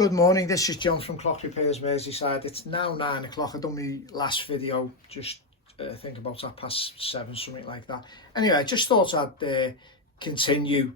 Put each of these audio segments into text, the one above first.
Good morning, this is John from Clock Repairs Merseyside. It's now 9 o'clock. I done my last video just I think about 7:30, something like that. Anyway, I just thought I'd continue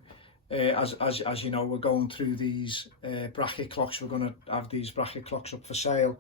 as you know, we're going through these bracket clocks. We're going to have these bracket clocks up for sale,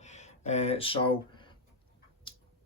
so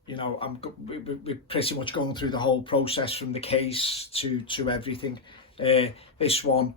you know, we're pretty much going through the whole process from the case to everything. This one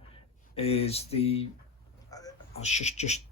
is the, I'll just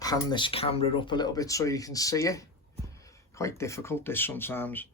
pan this camera up a little bit so you can see it. Quite difficult this sometimes.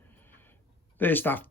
There's that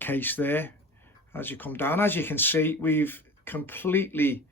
case there. As you come down, as you can see, we've completely,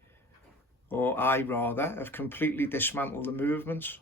or I rather, have completely dismantled the movements.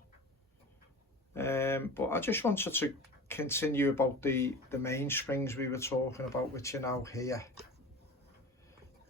But I just wanted to continue about the mainsprings we were talking about, which are now here.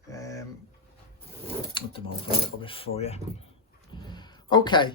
Put them over a little bit for you. Okay.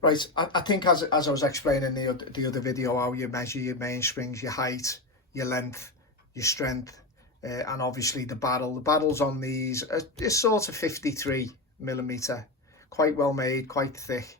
Right, I think as I was explaining the other video, how you measure your mainsprings, your height, your length, your strength, and obviously the barrel. The barrels on these is sort of 53mm, quite well made, quite thick.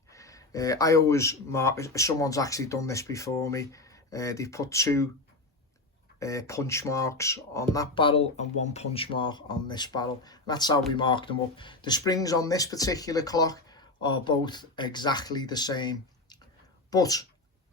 I always mark, someone's actually done this before me, they put two punch marks on that barrel and one punch mark on this barrel. And that's how we mark them up. The springs on this particular clock are both exactly the same, but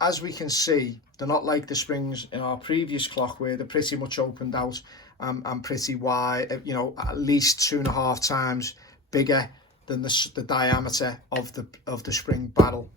as we can see, they're not like the springs in our previous clock where they're pretty much opened out and pretty wide, you know, at least 2.5 times bigger than the diameter of the spring barrel.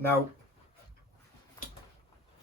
Now,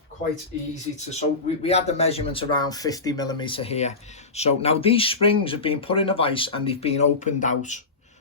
quite easy to, so we had the measurement around 50mm here. So now these springs have been put in a vise and they've been opened out,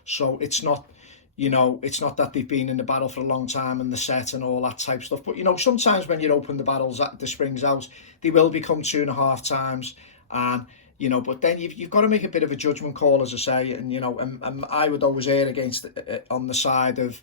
so it's not, you know, it's not that they've been in the barrel for a long time and the set and all that type of stuff. But you know, sometimes when you open the barrels, the springs out, they will become 2.5 times, and you know, but then you've got to make a bit of a judgment call, as I say, and you know, and I would always err against on the side of,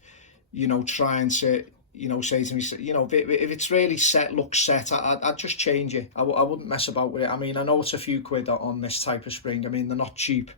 you know, trying to, you know, say to me, you know, if it's really set, looks set, I'd just change it. I wouldn't mess about with it. I mean, I know it's a few quid on this type of spring. I mean, they're not cheap,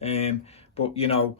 but you know,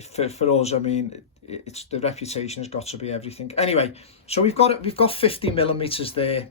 for us, I mean, it's the reputation has got to be everything. Anyway, so we've got 50mm there.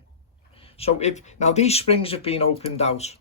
So now these springs have been opened out,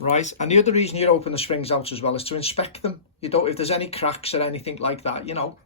right? And the other reason you open the springs out as well is to inspect them. You don't, if there's any cracks or anything like that, you know,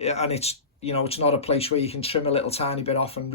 and it's, you know, it's not a place where you can trim a little tiny bit off and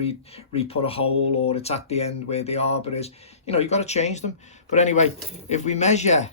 re-put a hole, or it's at the end where the arbor is. You know, you've got to change them. But anyway, if we measure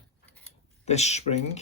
this spring,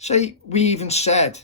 say we even said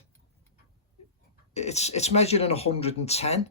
it's measuring 110,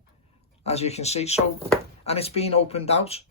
as you can see. So, and it's been opened out.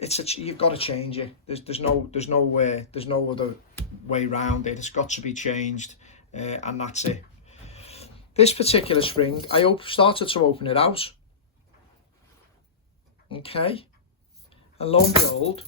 You've got to change it. There's no other way around it. It's got to be changed, and that's it. This particular spring, I started to open it out. Okay, and lo and behold,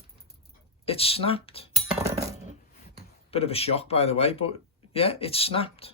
it snapped. Bit of a shock, by the way, but yeah, it snapped.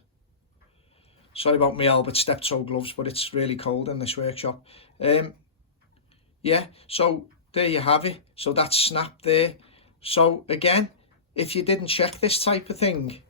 Sorry about my Albert step-toe gloves, but it's really cold in this workshop. Yeah, so there you have it. So that's snapped there. So again, if you didn't check this type of thing,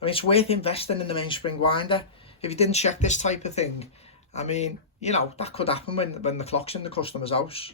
I mean, it's worth investing in the mainspring winder. If you didn't check this type of thing, I mean, you know, that could happen when the clock's in the customer's house.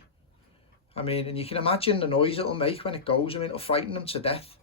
I mean, and you can imagine the noise it'll make when it goes. I mean, it'll frighten them to death.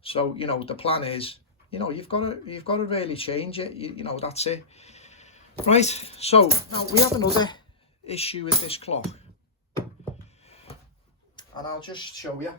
So, you know, the plan is, you know, you've got to really change it. You know, that's it. Right. So now we have another issue with this clock, and I'll just show you.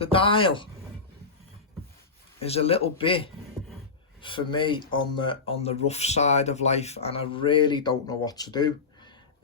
The dial is a little bit, for me, on the rough side of life, and I really don't know what to do.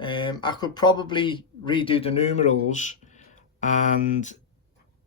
I could probably redo the numerals and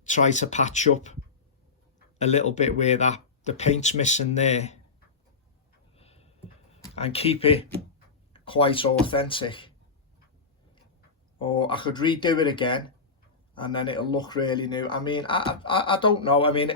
try to patch up a little bit where the paint's missing there, and keep it quite authentic. Or I could redo it again and then it'll look really new. I mean, I don't know. I mean,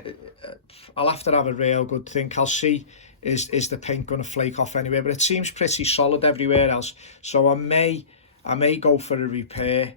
I'll have to have a real good think. I'll see, is the paint going to flake off anywhere, but it seems pretty solid everywhere else. So I may go for a repair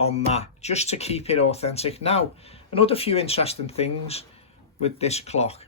on that, just to keep it authentic. Now, another few interesting things with this clock.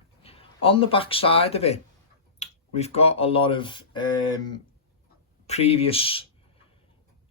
On the back side of it, we've got a lot of previous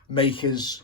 makers,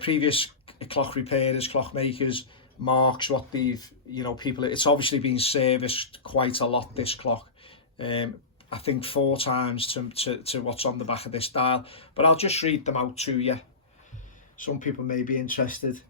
previous clock repairers, clock makers, marks, what they've, you know, people, it's obviously been serviced quite a lot, this clock. I think 4 times to what's on the back of this dial, but I'll just read them out to you. Some people may be interested.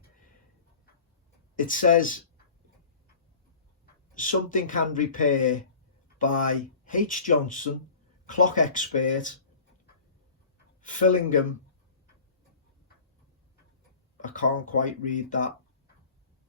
It says, something can repair by H. Johnson, clock expert, Fillingham, I can't quite read that,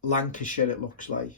Lancashire it looks like,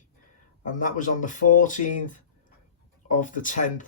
and that was on the 14th of the 10th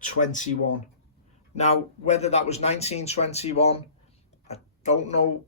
21. Now whether that was 1921, I don't know.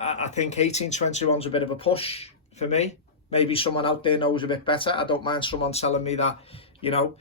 I think 1821's a bit of a push for me. Maybe someone out there knows a bit better. I don't mind someone telling me that, you know,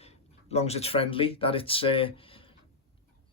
as long as it's friendly, that it's you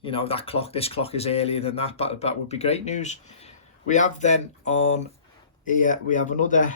know, that clock, this clock is earlier than that, but that would be great news. We have then on here, we have another,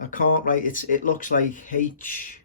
I can't write, it looks like H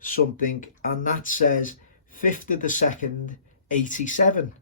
something, and that says 5th of the 2nd 87.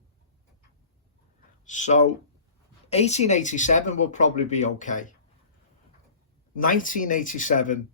So 1887 will probably be okay. 1987,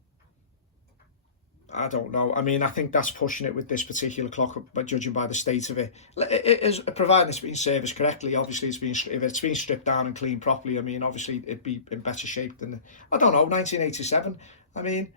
I don't know. I mean, I think that's pushing it with this particular clock, but judging by the state of it, it is, providing it's been serviced correctly. Obviously, if it's been stripped down and cleaned properly, I mean, obviously it'd be in better shape than, I don't know, 1987. I mean,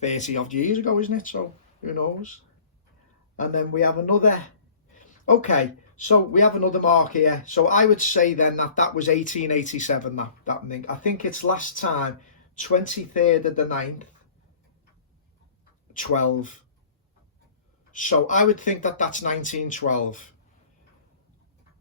30 odd years ago, isn't it? So who knows? And then we have another. Okay, so we have another mark here. So I would say then that was 1887. That thing. I think it's last time 23rd of the 9th. 12. So I would think that that's 1912.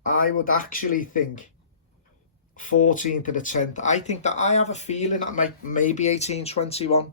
I would actually think 14th of the 10th. I think that, I have a feeling that maybe 1821.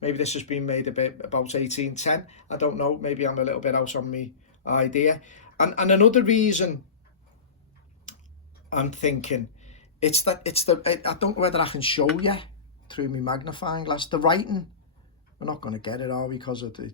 Maybe this has been made a bit about 1810. I don't know. Maybe I'm a little bit out on me idea. And another reason I'm thinking, I don't know whether I can show you through my magnifying glass. The writing, we're not going to get it, are we? Because of the,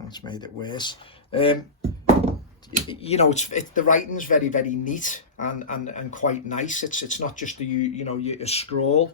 that's made it worse. You know, the writing's very, very neat and quite nice. It's not just a scroll.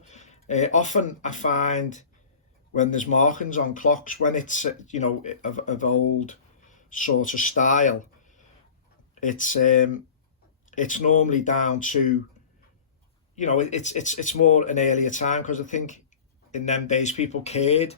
Often I find when there's markings on clocks, when it's of old sort of style, it's normally down to, it's more an earlier time, because I think in them days people cared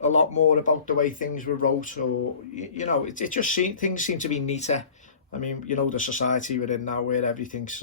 a lot more about the way things were wrote, or things seem to be neater. I mean, the society we're in now, where everything's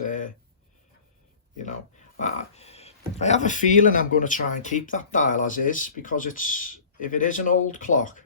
I have a feeling I'm going to try and keep that dial as is, because if it is an old clock,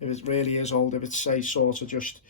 if it really is old, if it's, say, sort of just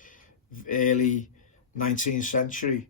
early 19th century,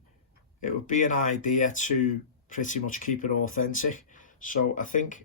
it would be an idea to pretty much keep it authentic. So I think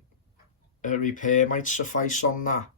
a repair might suffice on that,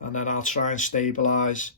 and then I'll try and stabilise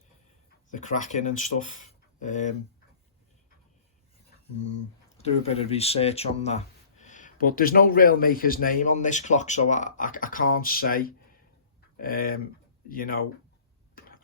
the cracking and stuff. Do a bit of research on that. But there's no real maker's name on this clock, so I can't say, I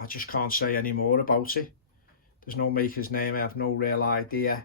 just can't say any more about it. There's no maker's name, I have no real idea.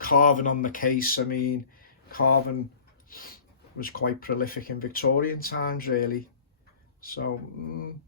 Carving on the case, I mean, carving was quite prolific in Victorian times, really. So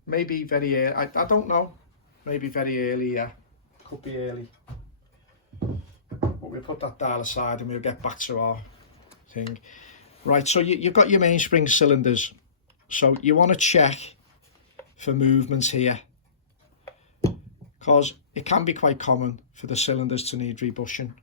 maybe very early, I don't know, maybe very early, yeah, could be early. But we'll put that dial aside and we'll get back to our thing. Right, so you've got your mainspring cylinders. So you want to check for movements here, because it can be quite common for the cylinders to need rebushing.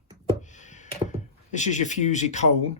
This is your fusee cone.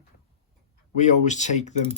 We always take them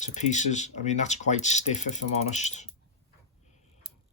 to pieces. I mean, that's quite stiff, if I'm honest.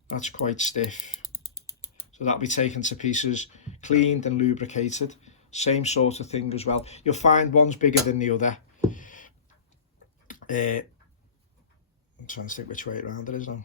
That's quite stiff. So that'll be taken to pieces, cleaned and lubricated. Same sort of thing as well. You'll find one's bigger than the other. I'm trying to think which way around it is now.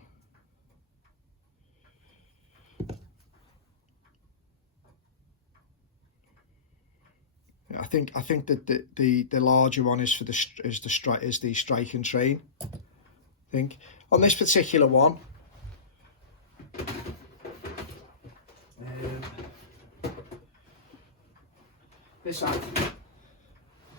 I think that the larger one is for the strike and train. I think on this particular one, this had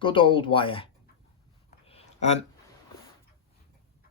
good old wire, and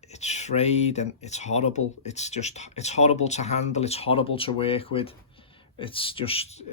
it's frayed and it's horrible. It's horrible to handle. It's horrible to work with. It's just,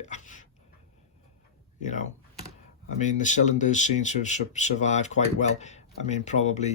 you know, I mean, the cylinders seem to have survived quite well. I mean,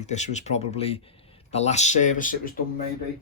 this was probably the last service it was done, maybe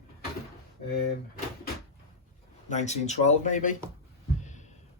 1912 maybe.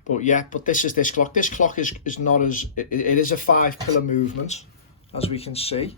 But yeah, but this clock. This clock is not as, it is a 5-pillar movement, as we can see,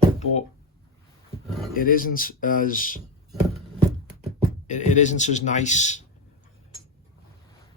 but it isn't as nice.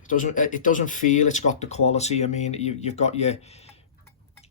It doesn't feel it's got the quality. I mean, you've got your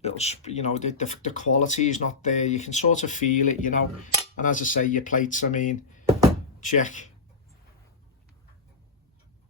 little, you know, the quality is not there. You can sort of feel it, you know. And as I say, your plates, I mean, check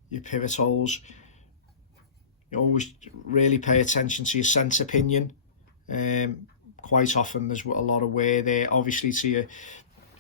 your pivot holes. You always really pay attention to your centre pinion. Quite often there's a lot of wear there. Obviously to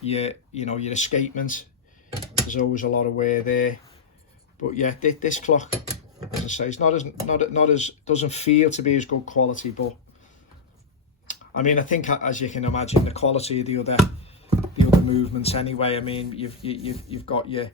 your escapement, there's always a lot of wear there. But yeah, this clock, as I say, it's not as doesn't feel to be as good quality. But I mean, I think, as you can imagine, the quality of the other movements anyway. I mean, you've got your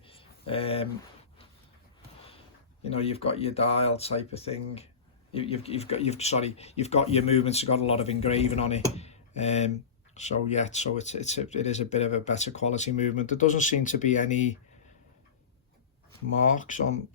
you've got your dial type of thing. You've got your movements have got a lot of engraving on it. So yeah, so it is a bit of a better quality movement. There doesn't seem to be any marks on.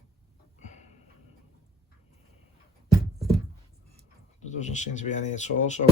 There doesn't seem to be any at all. So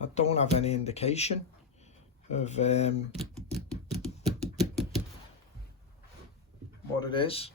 I don't have any indication of what it is.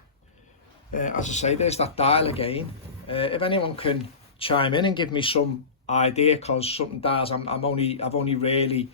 As I say, there's that dial again. If anyone can chime in and give me some idea, because something dials I've only really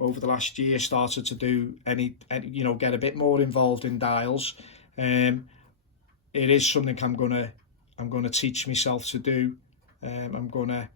over the last year started to do any get a bit more involved in dials. It is something I'm gonna teach myself to do. I'm gonna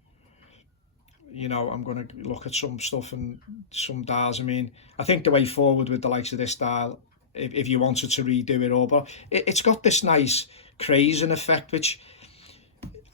look at some stuff and some dials. I mean, I think the way forward with the likes of this dial, if you wanted to redo it all, but it's got this nice crazing effect, which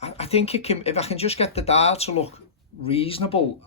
I think it can. If I can just get the dial to look reasonable,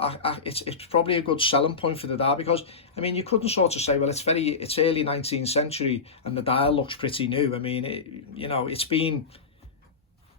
it's probably a good selling point for the dial, because I mean, you couldn't sort of say, well, it's early 19th century and the dial looks pretty new. I mean, it's been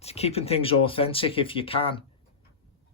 keeping things authentic if you can,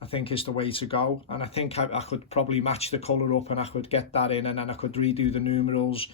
I think, is the way to go. And I think I could probably match the colour up and I could get that in, and then I could redo the numerals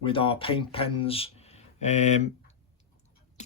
with our paint pens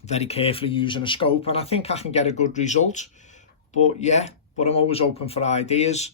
very carefully using a scope, and I think I can get a good result. But yeah, I'm always open for ideas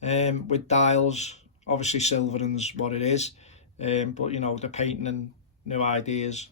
with dials. Obviously silvering's what it is, but the painting and new ideas.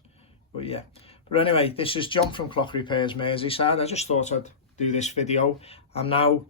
But yeah, but anyway, this is John from Clock Repairs Merseyside. I just thought I'd do this video. I'm now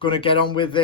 going to get on with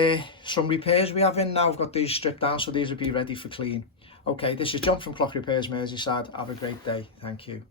some repairs we have in now. I've got these stripped down, so these will be ready for clean. Okay, this is John from Clock Repairs Merseyside. Have a great day. Thank you.